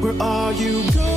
Where are you going?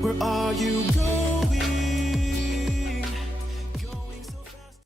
Where are you going? Going so fast.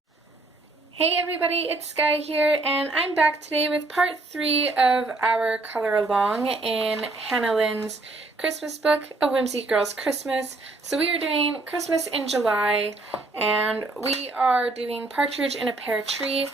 Hey everybody, it's Skyee here, and I'm back today with part 3 of our color along in Hannah Lynn's Christmas book, A Whimsy Girls Christmas. So we are doing Christmas in July, and we are doing Partridge in a Pear Tree.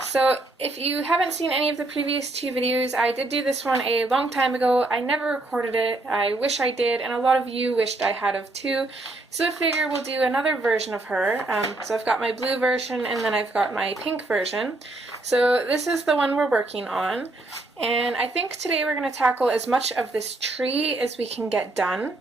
So if you haven't seen any of the previous 2 videos, I did do this one a long time ago. I never recorded it. I wish I did, and a lot of you wished I had of too. So I figure we'll do another version of her. So I've got my blue version, and then I've got my pink version. So this is the one we're working on. And I think today we're going to tackle as much of this tree as we can get done.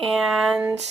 And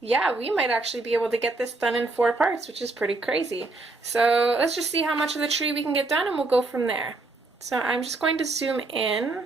yeah, we might actually be able to get this done in 4 parts, which is pretty crazy. So let's just see how much of the tree we can get done, and we'll go from there. So I'm just going to zoom in.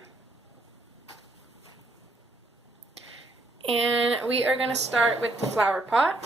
And we are going to start with the flower pot,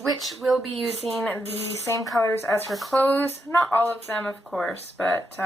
which will be using the same colors as her clothes. Not all of them, of course, but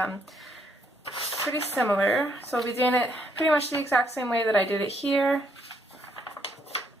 pretty similar. So we'll be doing it pretty much the exact same way that I did it here.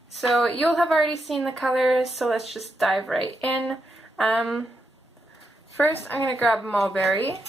So you'll have already seen the colors, so let's just dive right in. First, I'm going to grab Mulberry,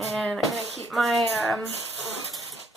and I'm going to keep my,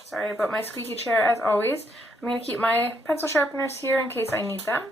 sorry about my squeaky chair as always, I'm going to keep my pencil sharpeners here in case I need them.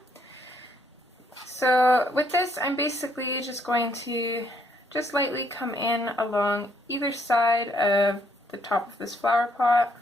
So with this, I'm basically just going to just lightly come in along either side of the top of this flower pot.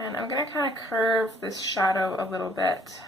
And I'm going to kind of curve this shadow a little bit.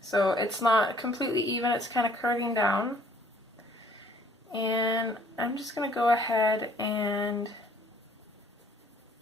So it's not completely even, it's kind of curving down. And I'm just going to go ahead and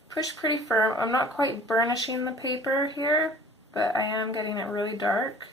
push pretty firm. I'm not quite burnishing the paper here, but I am getting it really dark.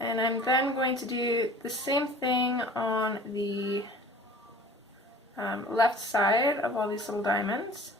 And I'm then going to do the same thing on the left side of all these little diamonds.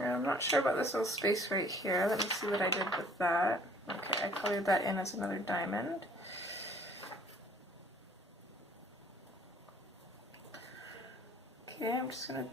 I'm not sure about this little space right here. Let me see what I did with that. Okay, I colored that in as another diamond. Okay, I'm just going to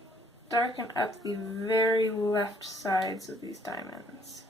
darken up the very left sides of these diamonds.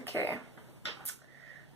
Okay.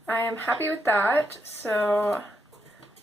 I am happy with that, so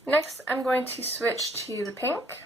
next I'm going to switch to the pink,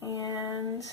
and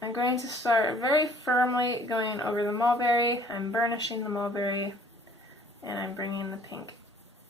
I'm going to start very firmly going over the mulberry. I'm burnishing the mulberry, and I'm bringing the pink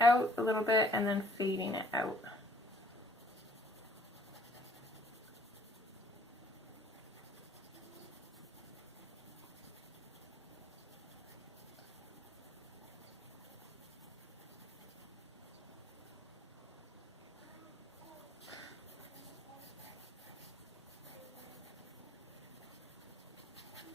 out a little bit and then fading it out.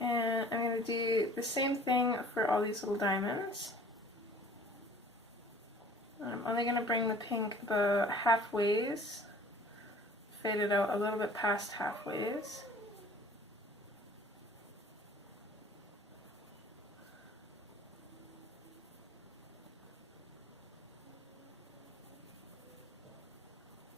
And I'm going to do the same thing for all these little diamonds. I'm only going to bring the pink about halfways, fade it out a little bit past halfways.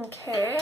Okay,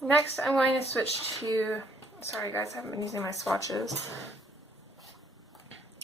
next I'm going to switch to, sorry guys, I haven't been using my swatches.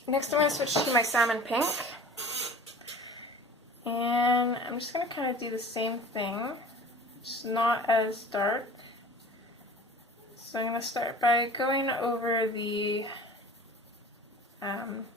Next I'm going to switch to my salmon pink. And I'm just going to kind of do the same thing, just not as dark. So I'm going to start by going over the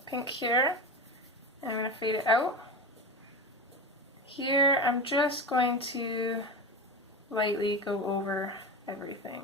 pink here, and I'm going to fade it out. Here I'm just going to lightly go over everything,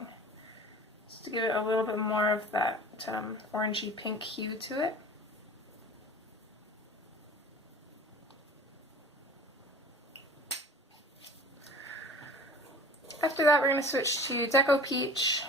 just to give it a little bit more of that orangey pink hue to it. After that, we're going to switch to Deco Peach,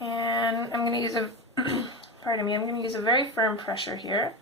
and I'm going to use a, pardon me, I'm going to use a very firm pressure here.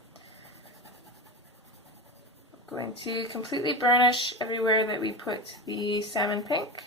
I'm going to completely burnish everywhere that we put the salmon pink.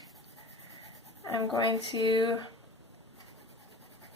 I'm going to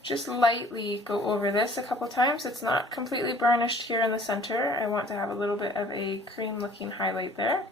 just lightly go over this a couple times. It's not completely burnished here in the center. I want to have a little bit of a cream looking highlight there.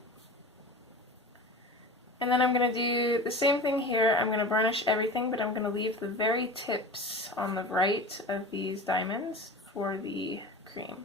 And then I'm going to do the same thing here. I'm going to burnish everything, but I'm going to leave the very tips on the right of these diamonds for the cream.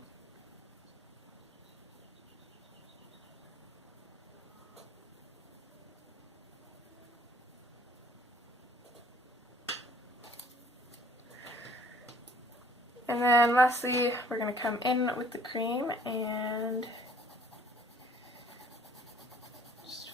And then lastly, we're going to come in with the cream and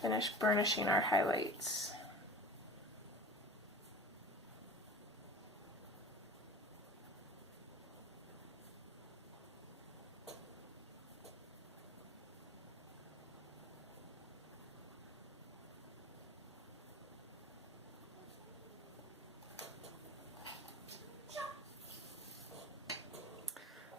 finish burnishing our highlights.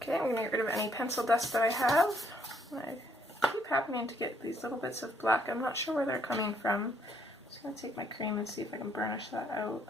Okay, I'm going to get rid of any pencil dust that I have. I keep happening to get these little bits of black. I'm not sure where they're coming from. I'm just going to take my cream and see if I can burnish that out.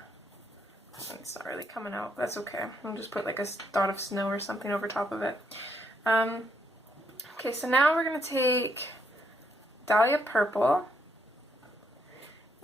It's not really coming out. That's okay. I'll just put like a dot of snow or something over top of it. Okay, so now we're going to take Dahlia Purple.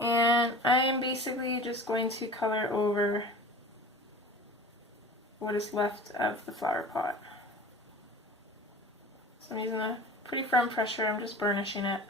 And I am basically just going to color over what is left of the flower pot. So I'm using a pretty firm pressure, I'm just burnishing it.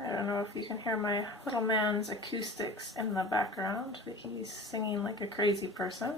I don't know if you can hear my little man's acoustics in the background, but he's singing like a crazy person.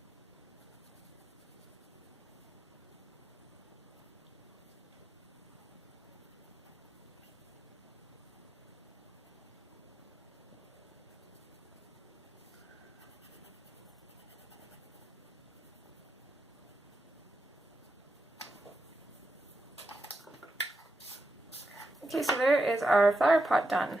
Okay, so there is our flower pot done.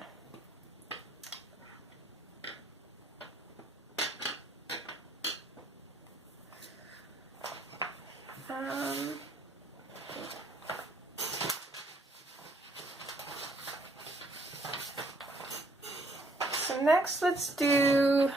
So next let's do,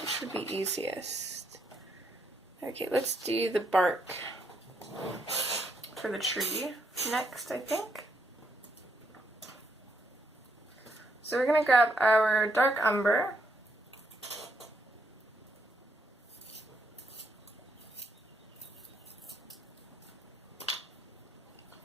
which would be easiest? Okay, let's do the bark for the tree next, I think. So we're going to grab our dark umber,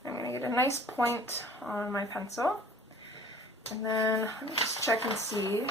I'm going to get a nice point on my pencil, and then let me just check and see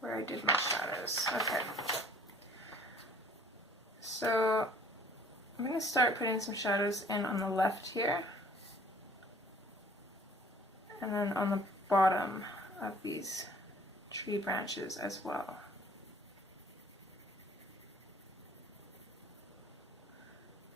where I did my shadows. Okay, so I'm going to start putting some shadows in on the left here. And then on the bottom of these tree branches as well.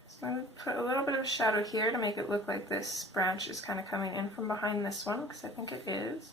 So I'm going to put a little bit of shadow here to make it look like this branch is kind of coming in from behind this one, because I think it is.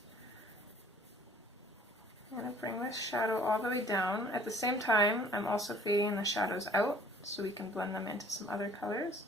I'm going to bring this shadow all the way down. At the same time, I'm also fading the shadows out so we can blend them into some other colors.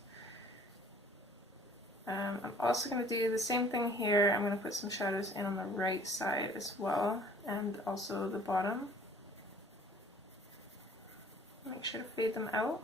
I'm also going to do the same thing here. I'm going to put some shadows in on the right side as well, and also the bottom. Make sure to fade them out.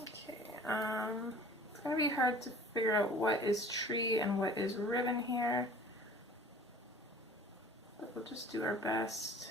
Okay, it's going to be hard to figure out what is tree and what is ribbon here. But we'll just do our best.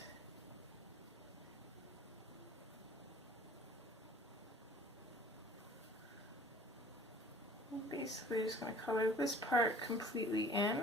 I'm basically just going to color this part completely in.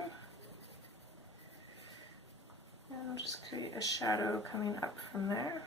And I'll just create a shadow coming up from there.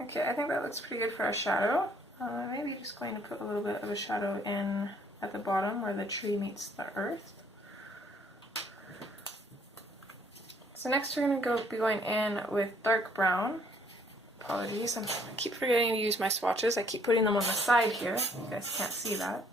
Okay, I think that looks pretty good for our shadow. Maybe just going to put a little bit of a shadow in at the bottom where the tree meets the earth. So next we're going to be going in with dark brown. Apologies, I keep forgetting to use my swatches. I keep putting them on the side here. You guys can't see that.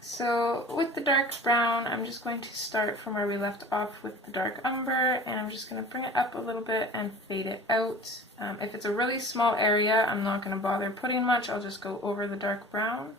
So with the dark brown, I'm just going to start from where we left off with the dark umber, and I'm just going to bring it up a little bit and fade it out. If it's a really small area, I'm not going to bother putting much. I'll just go over the dark brown.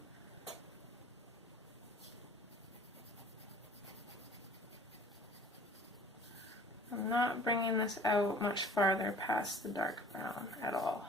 I'm not bringing this out much farther past the dark brown at all.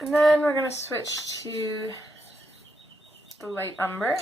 And then we're going to switch to the light umber,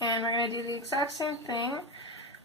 and we're going to do the exact same thing. I'm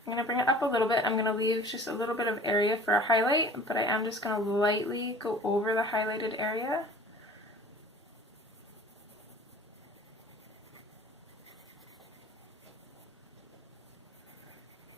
going to bring it up a little bit. I'm going to leave just a little bit of area for a highlight, but I am just going to lightly go over the highlighted area.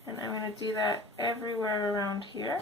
And I'm going to do that everywhere around here.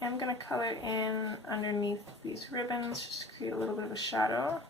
I'm going to color in underneath these ribbons just to create a little bit of a shadow.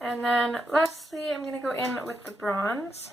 And then lastly, I'm going to go in with the bronze.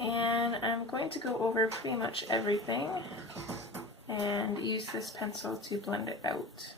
And I'm going to go over pretty much everything and use this pencil to blend it out.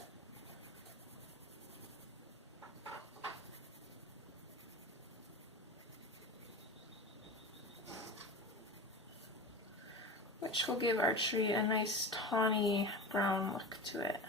Which will give our tree a nice tawny brown look to it.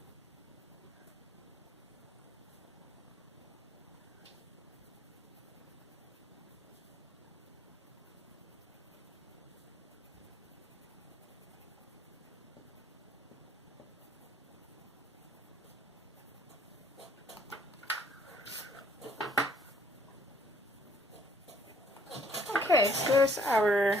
Okay, so there's our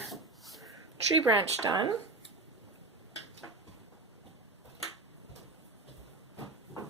tree branch done.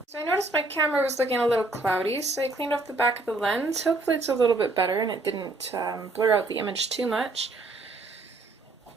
So I noticed my camera was looking a little cloudy, so I cleaned off the back of the lens. Hopefully it's a little bit better and it didn't blur out the image too much.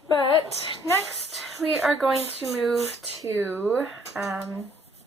But next we are going to move to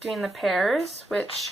doing the pears, which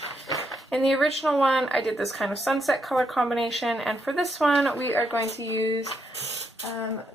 in the original one I did this kind of sunset color combination, and for this one we are going to use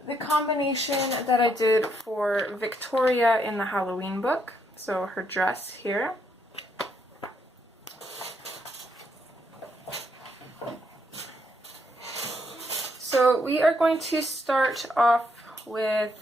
the combination that I did for Victoria in the Halloween book, so her dress here. So we are going to start off with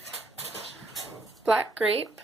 black grape.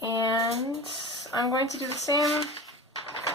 And I'm going to do the same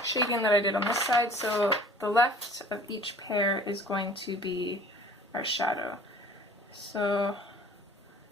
shading that I did on this side, so the left of each pear is going to be our shadow. So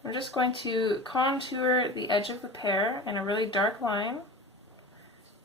I'm just going to contour the edge of the pear in a really dark line,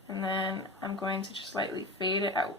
and then I'm going to just lightly fade it out.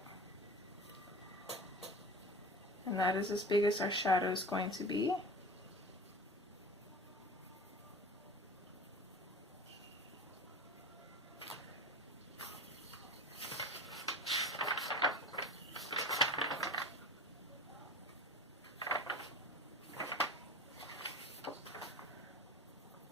And that is as big as our shadow is going to be.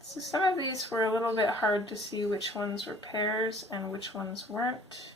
So some of these were a little bit hard to see which ones were pears and which ones weren't.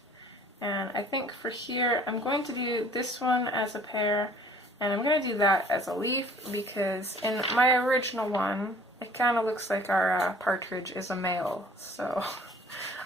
And I think for here, I'm going to do this one as a pear, and I'm going to do that as a leaf, because in my original one, it kind of looks like our partridge is a male. So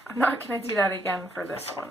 I'm not going to do that again for this one.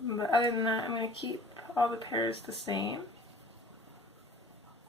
But other than that, I'm going to keep all the pears the same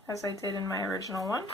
as I did in my original one.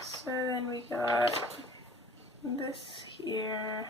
So then we got this here,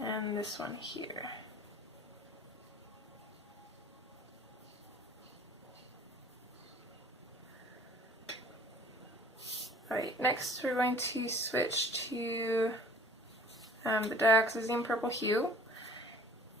and this one here. Alright, next we're going to switch to the dioxazine purple hue,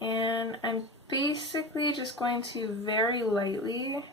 and I'm basically just going to very lightly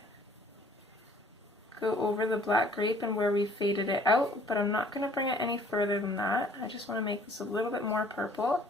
go over the black grape and where we faded it out, but I'm not going to bring it any further than that. I just want to make this a little bit more purple.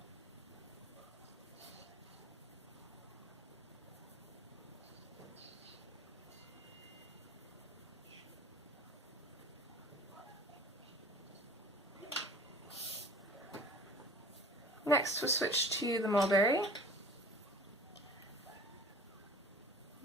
Next we'll switch to the mulberry.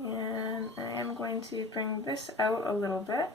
And I am going to bring this out a little bit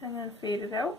and then fade it out.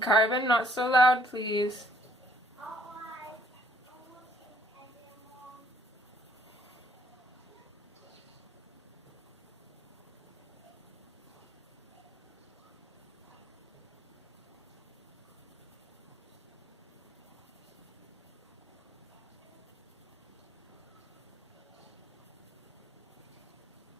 Carbon, not so loud, please.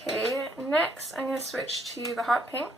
Okay, next I'm going to switch to the hot pink.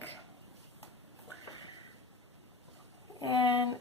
And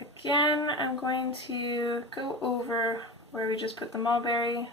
again, I'm going to go over where we just put the mulberry,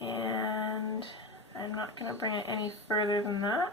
and I'm not going to bring it any further than that.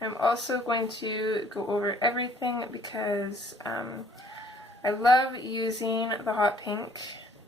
I'm also going to go over everything because I love using the hot pink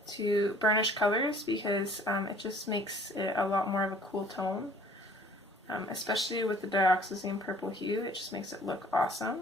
to burnish colors, because it just makes it a lot more of a cool tone, especially with the dioxazine purple hue. It just makes it look awesome.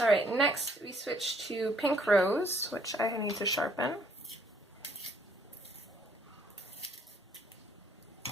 Alright, next we switch to pink rose, which I need to sharpen.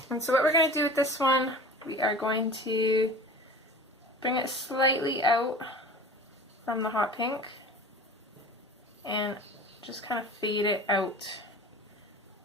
And so what we're going to do with this one, we are going to bring it slightly out from the hot pink and just kind of fade it out.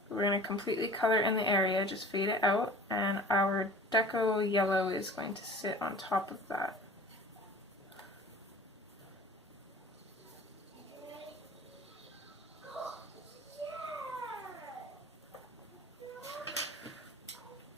We're going to completely color in the area, just fade it out, and our deco yellow is going to sit on top of that.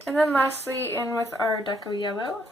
And then lastly, in with our deco yellow.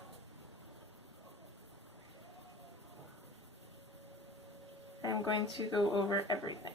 I'm going to go over everything.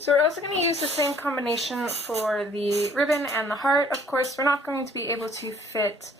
So we're also going to use the same combination for the ribbon and the heart. Of course, we're not going to be able to fit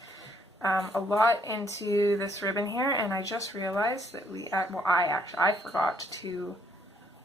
a lot into this ribbon here, and I just realized that I forgot to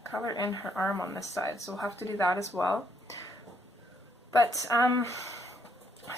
color in her arm on this side, so we'll have to do that as well. But, so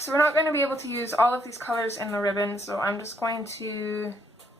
we're not going to be able to use all of these colors in the ribbon, so I'm just going to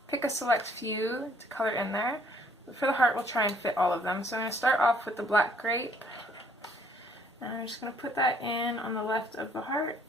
pick a select few to color in there. But for the heart, we'll try and fit all of them. So I'm going to start off with the black grape, and I'm just going to put that in on the left of the heart.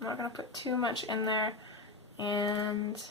I'm not going to put too much in there, and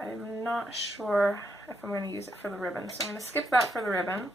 I'm not sure if I'm going to use it for the ribbon, so I'm going to skip that for the ribbon.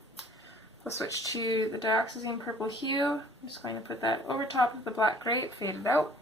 We'll switch to the dioxazine purple hue. I'm just going to put that over top of the black grape, fade it out.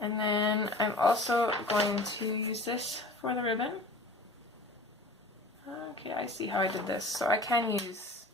And then I'm also going to use this for the ribbon. Okay, I see how I did this, so I can use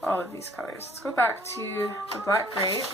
all of these colors. Let's go back to the black grape.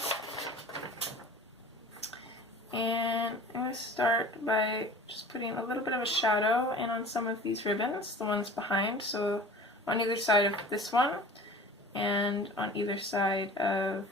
And I'm going to start by just putting a little bit of a shadow in on some of these ribbons, the ones behind, so on either side of this one, and on either side of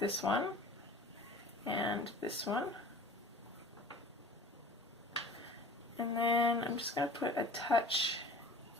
this one, and this one. And then I'm just going to put a touch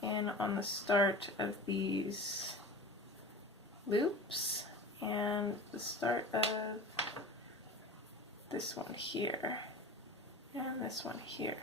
in on the start of these loops, and the start of this one here, and this one here.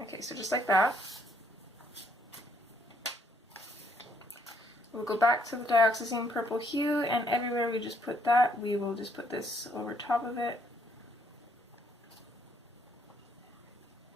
Okay, so just like that. We'll go back to the dioxazine purple hue, and everywhere we just put that, we will just put this over top of it.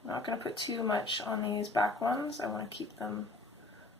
I'm not going to put too much on these back ones. I want to keep them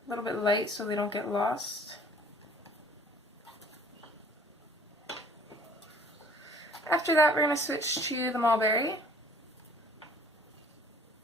a little bit light so they don't get lost. After that, we're going to switch to the mulberry,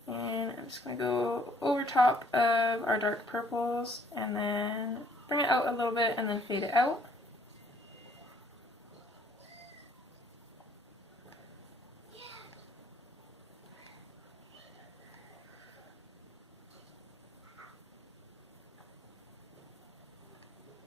and I'm just going to go over top of our dark purples and then bring it out a little bit and then fade it out.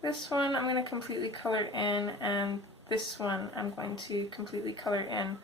This one I'm going to completely color in, and this one I'm going to completely color in,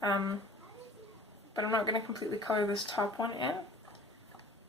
but I'm not going to completely color this top one in.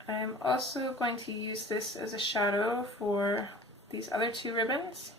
I'm also going to use this as a shadow for these other two ribbons,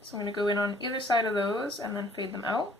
so I'm going to go in on either side of those and then fade them out.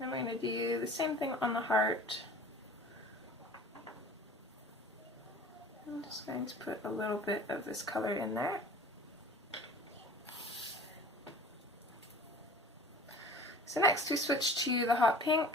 I'm going to do the same thing on the heart. I'm just going to put a little bit of this color in there. So next we switch to the hot pink.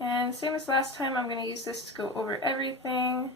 And same as last time, I'm going to use this to go over everything.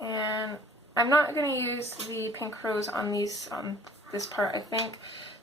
And I'm not going to use the pink rose on this part, I think.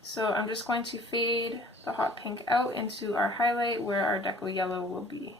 So I'm just going to fade the hot pink out into our highlight where our deco yellow will be.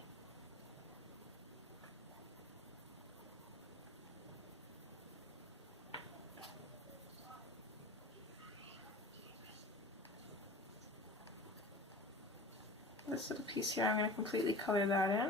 This little piece here, I'm going to completely color that in.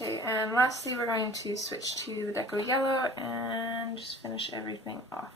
Okay, and lastly we're going to switch to the deco yellow and just finish everything off.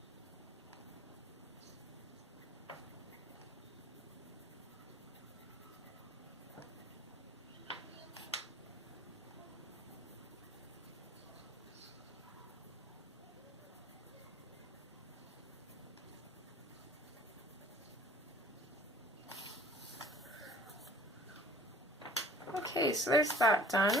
Okay, so there's that done.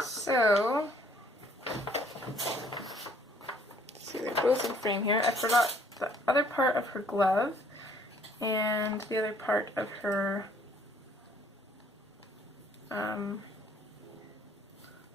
So, let's see, they're both in frame here. I forgot the other part of her glove and the other part of her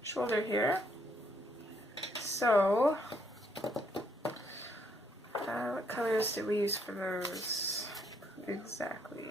shoulder here. So, what colors did we use for those exactly?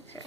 Okay.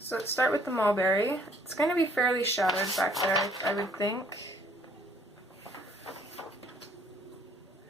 So let's start with the mulberry. It's going to be fairly shadowed back there, I would think.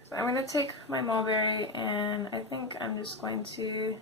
So I'm going to take my mulberry and I think I'm just going to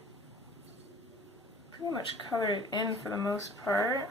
pretty much color it in for the most part.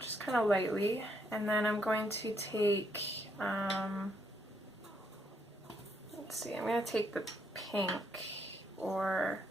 Just kind of lightly. And then I'm going to take, let's see, I'm going to take the pink, or,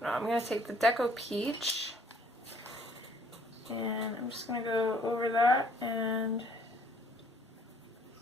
no, I'm going to take the Deco Peach. And I'm just going to go over that and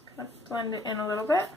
kind of blend it in a little bit.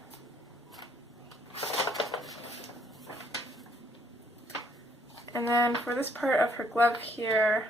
And then for this part of her glove here,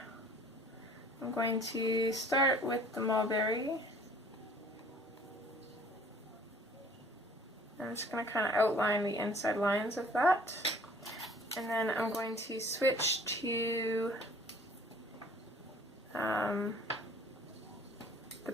I'm going to start with the mulberry. I'm just going to kind of outline the inside lines of that. And then I'm going to switch to the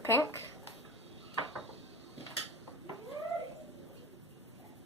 pink. I'm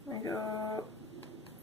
going to go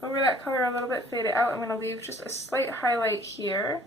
over that color a little bit, fade it out. I'm going to leave just a slight highlight here,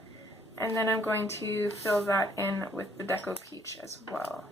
and then I'm going to fill that in with the Deco Peach as well.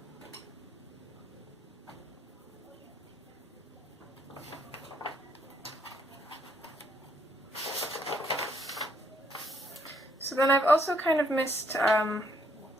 So then I've also kind of missed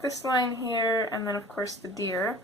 this line here, and then of course the deer.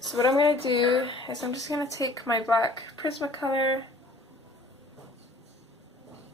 So what I'm going to do is I'm just going to take my black Prismacolor,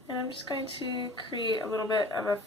and I'm just going to create a little bit of a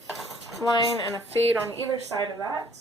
line and a fade on either side of that.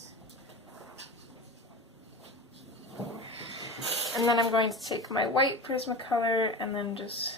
And then I'm going to take my white Prismacolor and then just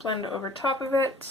blend over top of it.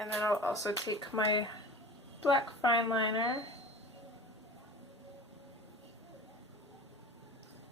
And then I'll also take my black fine liner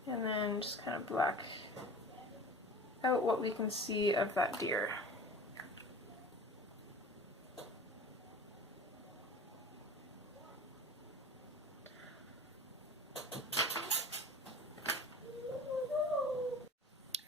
and then just kind of black out what we can see of that deer.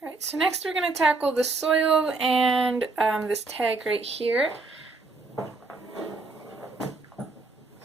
Alright, so next we're going to tackle the soil and this tag right here.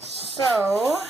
So,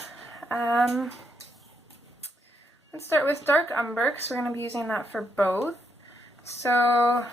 let's start with dark umber, because we're going to be using that for both. So,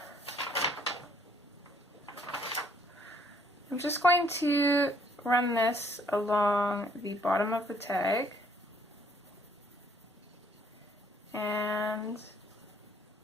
I'm just going to run this along the bottom of the tag, and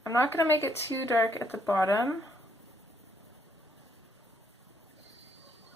I'm not going to make it too dark at the bottom,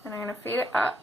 and I'm going to fade it up.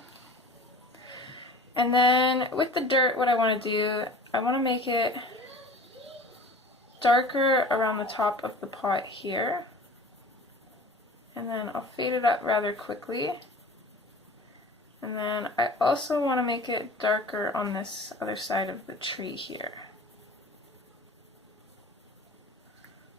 And then with the dirt, what I want to do, I want to make it darker around the top of the pot here. And then I'll fade it up rather quickly. And then I also want to make it darker on this other side of the tree here.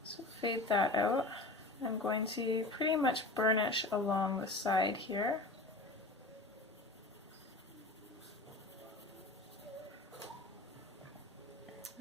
So fade that out. I'm going to pretty much burnish along the side here.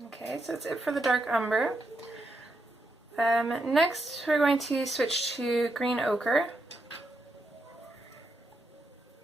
Okay, so that's it for the dark umber. Next we're going to switch to green ochre.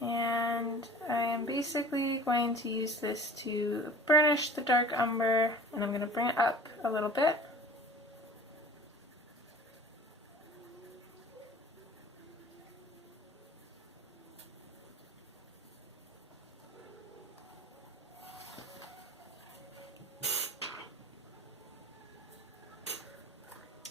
And I am basically going to use this to burnish the dark umber, and I'm going to bring it up a little bit.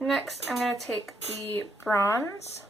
Next, I'm going to take the bronze,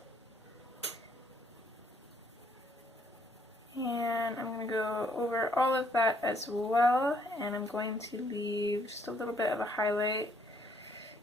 and I'm going to go go over all of that as well, and I'm going to leave just a little bit of a highlight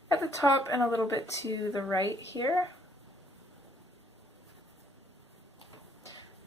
at the top and a little bit to the right here.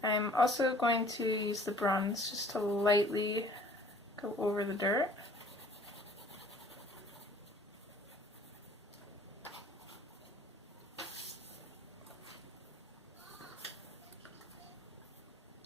I'm also going to use the bronze just to lightly go over the dirt.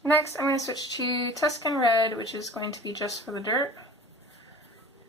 Next, I'm going to switch to Tuscan Red, which is going to be just for the dirt.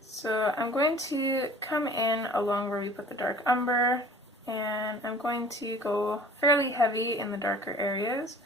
So I'm going to come in along where we put the dark umber, and I'm going to go fairly heavy in the darker areas.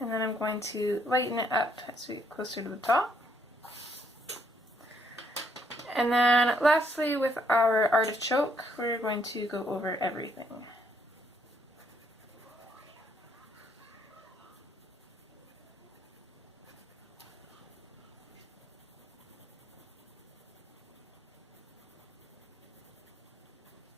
And then I'm going to lighten it up as we get closer to the top. And then lastly, with our artichoke, we're going to go over everything.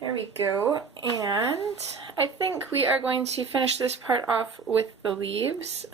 There we go, and I think we are going to finish this part off with the leaves.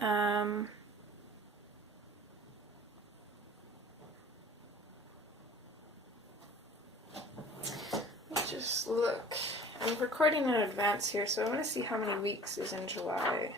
Just look. I'm recording in advance here, so I want to see how many weeks is in July.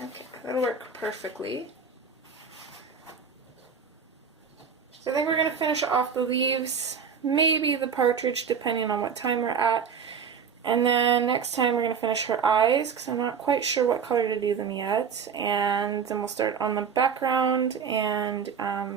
Okay, that'll work perfectly. So I think we're going to finish off the leaves, maybe the partridge, depending on what time we're at. And then next time we're going to finish her eyes, because I'm not quite sure what color to do them yet. And then we'll start on the background and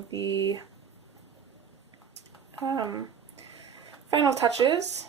the final touches.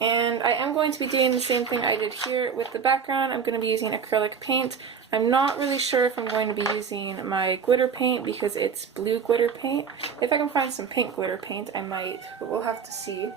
And I am going to be doing the same thing I did here with the background. I'm going to be using acrylic paint. I'm not really sure if I'm going to be using my glitter paint because it's blue glitter paint. If I can find some pink glitter paint, I might, but we'll have to see.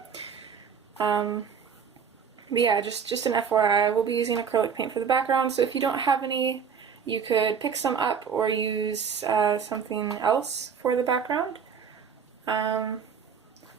But yeah, just an FYI, I will be using acrylic paint for the background, so if you don't have any, you could pick some up or use something else for the background.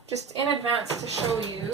Just in advance to show you,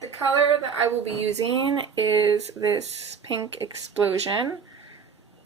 the color that I will be using is this Pink Explosion,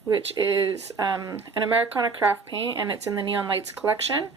which is an Americana craft paint, and it's in the Neon Lights collection.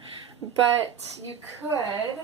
But you could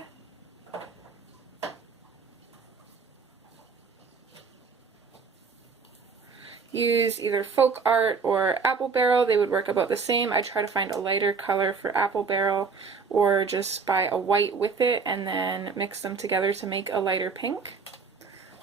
use either Folk Art or Apple Barrel. They would work about the same. I try to find a lighter color for Apple Barrel, or just buy a white with it and then mix them together to make a lighter pink.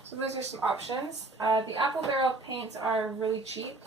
So those are some options. The Apple Barrel paints are really cheap,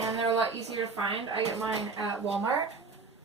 and they're a lot easier to find. I get mine at Walmart,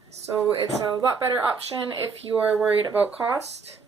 so it's a lot better option if you're worried about cost,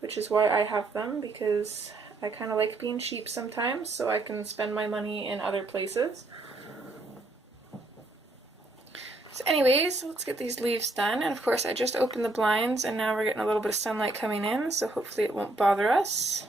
which is why I have them, because I kind of like being cheap sometimes, so I can spend my money in other places. So anyways, let's get these leaves done, and of course I just opened the blinds and now we're getting a little bit of sunlight coming in, so hopefully it won't bother us.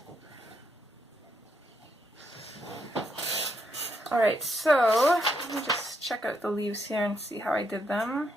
Alright, so let me just check out the leaves here and see how I did them.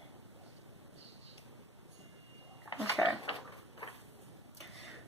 Okay.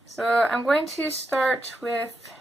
So I'm going to start with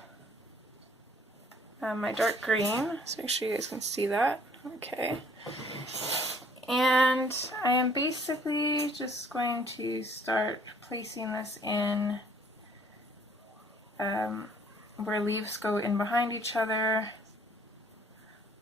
my dark green, so make sure you guys can see that. Okay. And I am basically just going to start placing this in where leaves go in behind each other.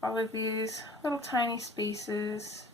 All of these little tiny spaces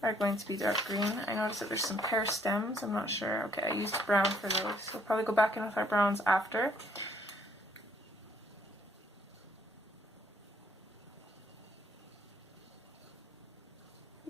are going to be dark green. I noticed that there's some pear stems. I'm not sure. Okay, I used brown for those. So we'll probably go back in with our browns after.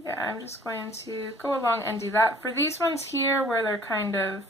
Yeah, I'm just going to go along and do that. For these ones here where they're kind of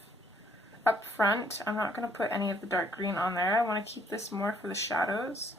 up front. I'm not going to put any of the dark green on there. I want to keep this more for the shadows.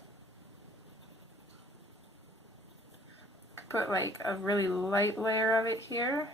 Put like a really light layer of it here.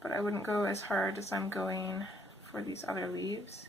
But I wouldn't go as hard as I'm going for these other leaves.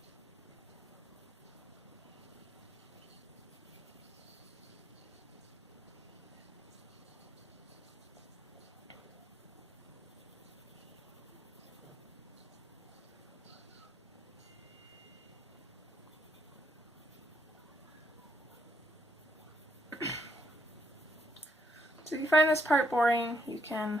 So if you find this part boring, you can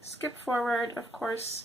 skip forward. Of course,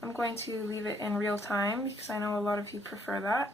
I'm going to leave it in real time because I know a lot of you prefer that.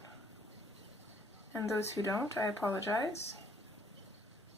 And those who don't, I apologize.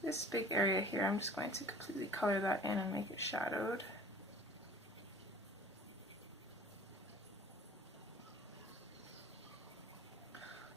This big area here, I'm just going to completely color that in and make it shadowed.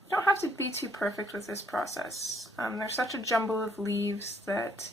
You don't have to be too perfect with this process. There's such a jumble of leaves that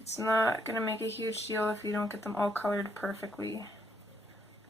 it's not going to make a huge deal if you don't get them all colored perfectly.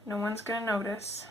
No one's going to notice.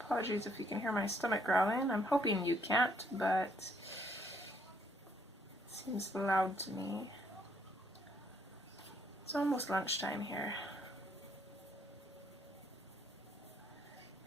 Apologies if you can hear my stomach growling. I'm hoping you can't, but it seems loud to me. It's almost lunchtime here.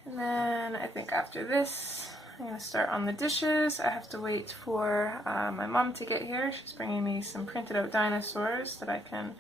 And then I think after this, I'm going to start on the dishes. I have to wait for my mom to get here. She's bringing me some printed out dinosaurs that I can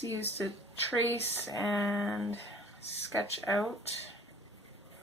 use to trace and sketch out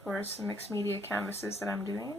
for some mixed media canvases that I'm doing.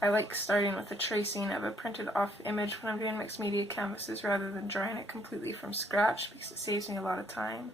I like starting with the tracing of a printed off image when I'm doing mixed media canvases rather than drawing it completely from scratch because it saves me a lot of time.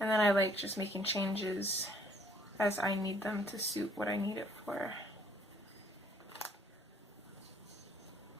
And then I like just making changes as I need them to suit what I need it for.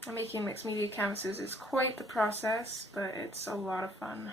And making mixed media canvases is quite the process, but it's a lot of fun.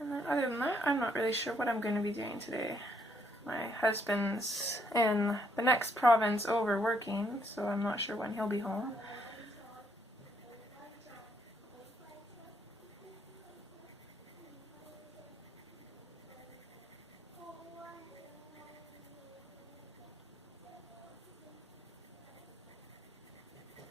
And then other than that, I'm not really sure what I'm going to be doing today. My husband's in the next province over working, so I'm not sure when he'll be home.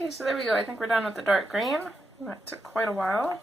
Okay, so there we go. I think we're done with the dark green. That took quite a while.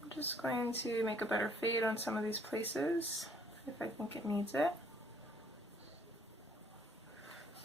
I'm just going to make a better fade on some of these places if I think it needs it.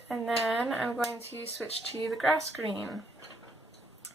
And then I'm going to switch to the grass green.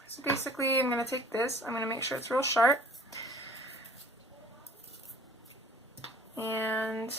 So basically I'm going to take this, I'm going to make sure it's real sharp. And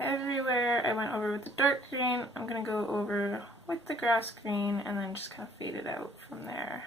everywhere I went over the dark green, I'm going to go over with the grass green and then just kind of fade it out from there.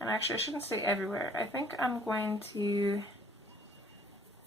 And actually, I shouldn't say everywhere. I think I'm going to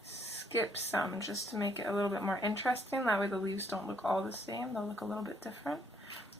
skip some just to make it a little bit more interesting. That way the leaves don't look all the same. They'll look a little bit different.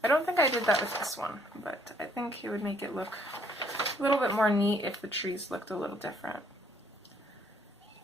I don't think I did that with this one, but I think it would make it look a little bit more neat if the trees looked a little different.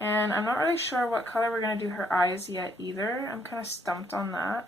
And I'm not really sure what color we're going to do her eyes yet either. I'm kind of stumped on that.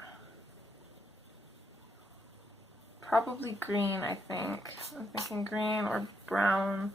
Probably green, I think. I'm thinking green or brown.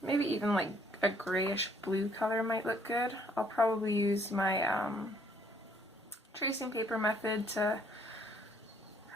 Maybe even like a grayish blue color might look good. I'll probably use my tracing paper method to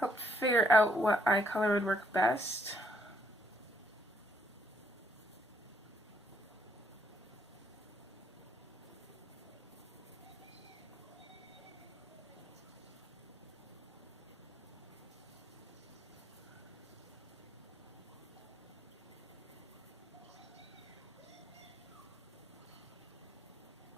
help figure out what eye color would work best.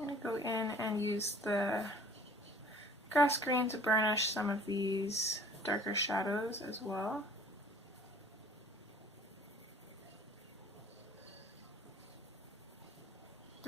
I'm going to go in and use the grass green to burnish some of these darker shadows as well.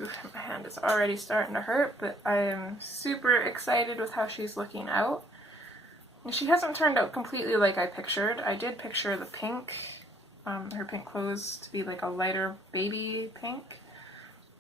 Oof, my hand is already starting to hurt, but I am super excited with how she's looking out. And she hasn't turned out completely like I pictured. I did picture the pink, her pink clothes to be like a lighter baby pink.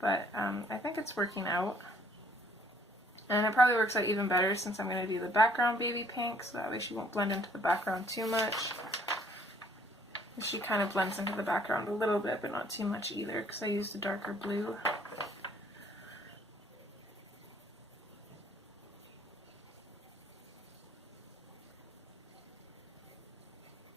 But I think it's working out. And it probably works out even better since I'm going to do the background baby pink, so that way she won't blend into the background too much. And she kind of blends into the background a little bit, but not too much either, because I used a darker blue.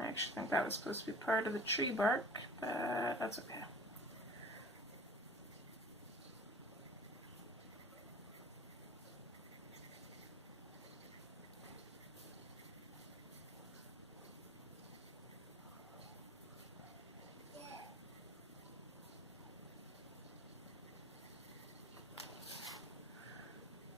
I actually think that was supposed to be part of the tree bark, but that's okay.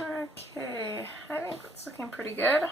Okay, I think that's looking pretty good.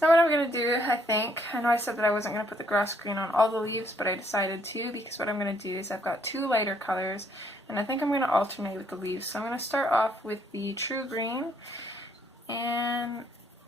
So now what I'm going to do, I think, I know I said that I wasn't going to put the grass green on all the leaves, but I decided to, because what I'm going to do is I've got two lighter colors, and I think I'm going to alternate with the leaves. So I'm going to start off with the true green, and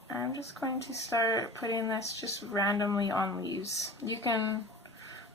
I'm just going to start putting this just randomly on leaves. You can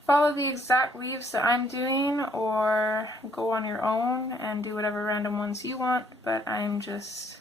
follow the exact leaves that I'm doing, or go on your own and do whatever random ones you want, but I'm just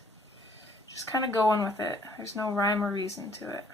kind of going with it. There's no rhyme or reason to it.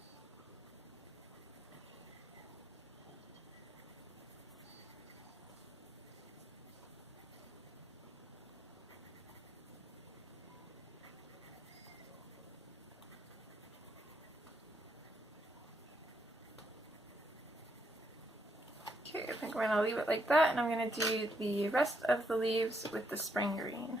Okay, I think I'm going to leave it like that, and I'm going to do the rest of the leaves with the spring green.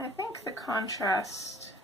I think the contrast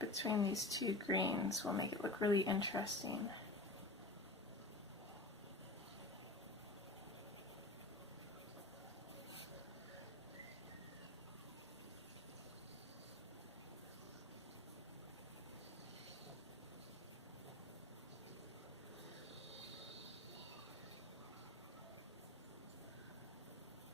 between these two greens will make it look really interesting.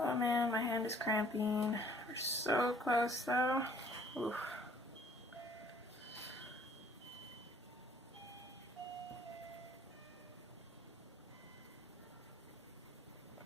Oh man, my hand is cramping. We're so close though. Oof.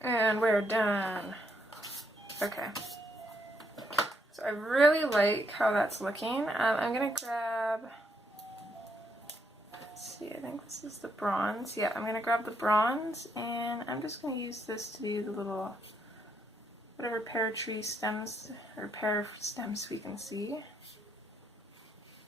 And we're done. Okay. So I really like how that's looking. I'm gonna grab, let's see, I think this is the bronze. Yeah, I'm gonna grab the bronze, and I'm just gonna use this to do the little, whatever pear tree stems, or pear stems we can see.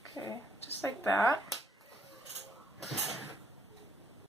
Okay, just like that.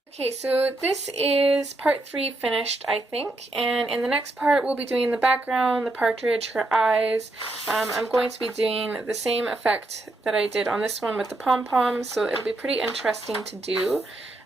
Okay, so this is part 3 finished, I think, and in the next part we'll be doing the background, the partridge, her eyes. I'm going to be doing the same effect that I did on this one with the pom-poms, so it'll be pretty interesting to do.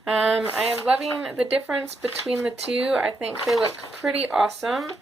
I am loving the difference between the two. I think they look pretty awesome.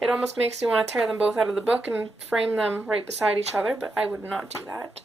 It almost makes me want to tear them both out of the book and frame them right beside each other, but I would not do that.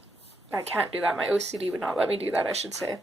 I can't do that. My OCD would not let me do that, I should say.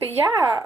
But yeah,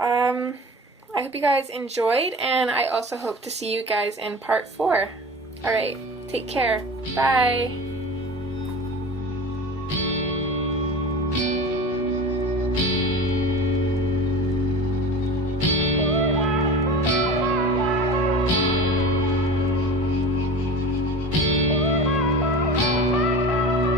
I hope you guys enjoyed, and I also hope to see you guys in part 4. Alright, take care. Bye!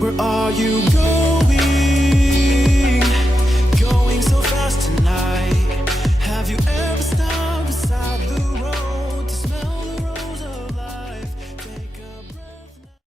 Where are you going?